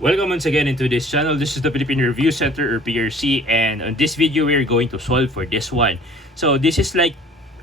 Welcome once again into this channel. This is the Philippine Review Center or PRC, and on this video we are going to solve for this one. So this is like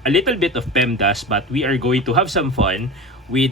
a little bit of PEMDAS, but we are going to have some fun with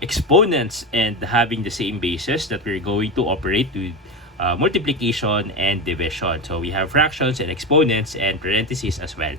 exponents and having the same basis that we're going to operate with multiplication and division. So we have fractions and exponents and parentheses as well.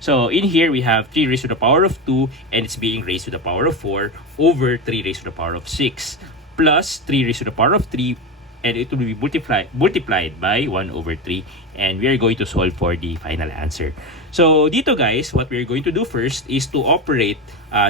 So in here we have 3 raised to the power of 2 and it's being raised to the power of 4 over 3 raised to the power of 6 plus 3 raised to the power of 3, and it will be multiplied by 1 over 3, and we are going to solve for the final answer. So dito guys, what we're going to do first is to operate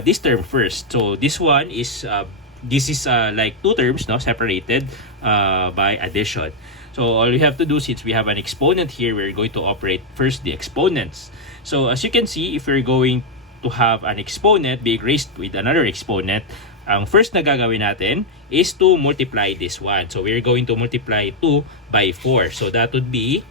this term first. So this one is like two terms now separated by addition. So all we have to do, since we have an exponent here, we're going to operate first the exponents. So as you can see, if we're going to have an exponent being raised with another exponent, ang first na gagawin natin is to multiply this one. So we're going to multiply 2 by 4. So that would be,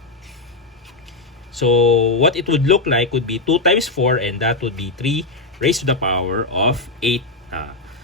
so what it would look like would be 2 times 4, and that would be 3 raised to the power of 8.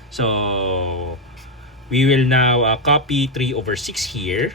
So we will now copy 3 over 6 here,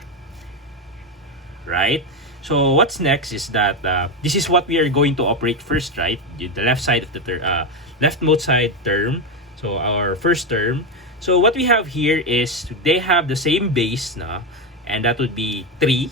right? So what's next is that this is what we are going to operate first, right? The left side of the leftmost side term. So our first term. So what we have here is they have the same base na, and that would be 3,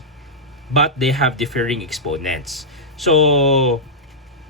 but they have differing exponents. So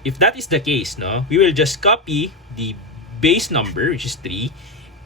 if that is the case, no, we will just copy the base number, which is 3,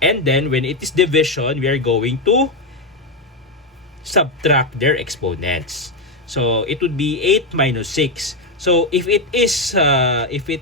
and then when it is division, we are going to subtract their exponents. So it would be 8 minus 6. So if it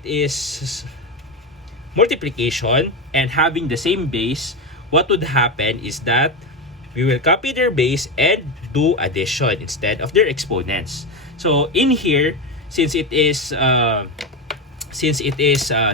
is multiplication and having the same base, what would happen is that we will copy their base and do addition instead of their exponents. So in here, since it is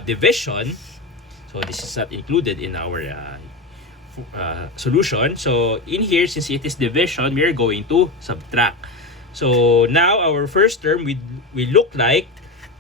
division, so this is not included in our solution. So in here, since it is division, we are going to subtract. So now our first term will look like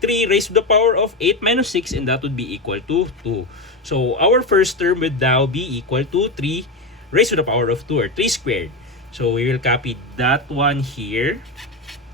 3 raised to the power of 8 minus 6, and that would be equal to 2. So our first term would now be equal to 3 raised to the power of 2, or 3 squared. So we will copy that one here.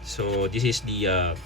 So this is the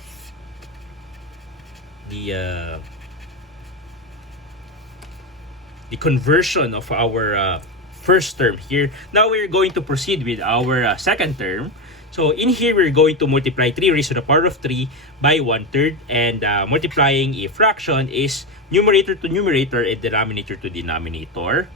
conversion of our first term here. Now we're going to proceed with our second term. So in here, we're going to multiply 3 raised to the power of 3 by 1/3, and multiplying a fraction is numerator to numerator and denominator to denominator.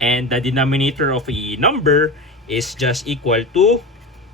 And the denominator of a number is just equal to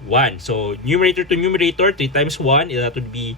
1. So numerator to numerator, 3 times 1, that would be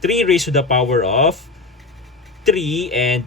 3 raised to the power of 3, and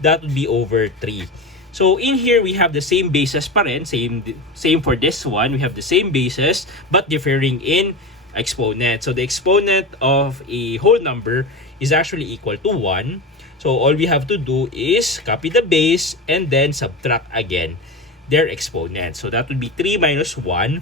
that would be over 3. So in here, we have the same basis pa rin, same for this one. We have the same basis but differing in exponent. So the exponent of a whole number is actually equal to 1. So all we have to do is copy the base and then subtract again their exponent. So that would be 3 minus 1,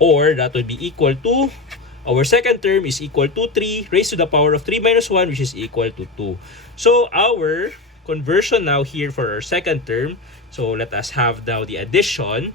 or that would be equal to, our second term is equal to 3 raised to the power of 3 minus 1, which is equal to 2. So our conversion now here for our second term, so let us have now the addition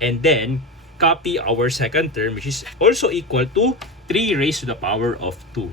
and then copy our second term, which is also equal to 3 raised to the power of 2.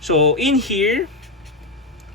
So in here,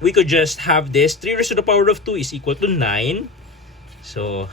we could just have this 3 raised to the power of 2 is equal to 9. So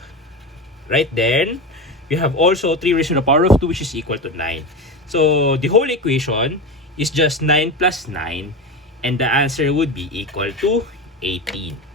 right then, we have also 3 raised to the power of 2, which is equal to 9. So the whole equation is just 9 plus 9, and the answer would be equal to 18.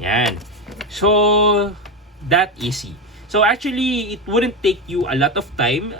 Yan. So that easy. So actually, it wouldn't take you a lot of time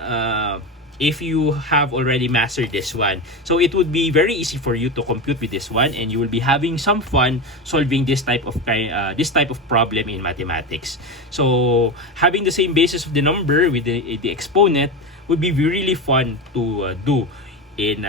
if you have already mastered this one. So it would be very easy for you to compute with this one, and you will be having some fun solving this type of problem in mathematics. So having the same basis of the number with the exponent would be really fun to do in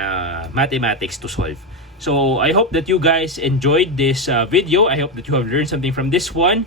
mathematics to solve. So I hope that you guys enjoyed this video. I hope that you have learned something from this one.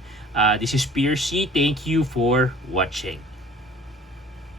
This is PRC. Thank you for watching.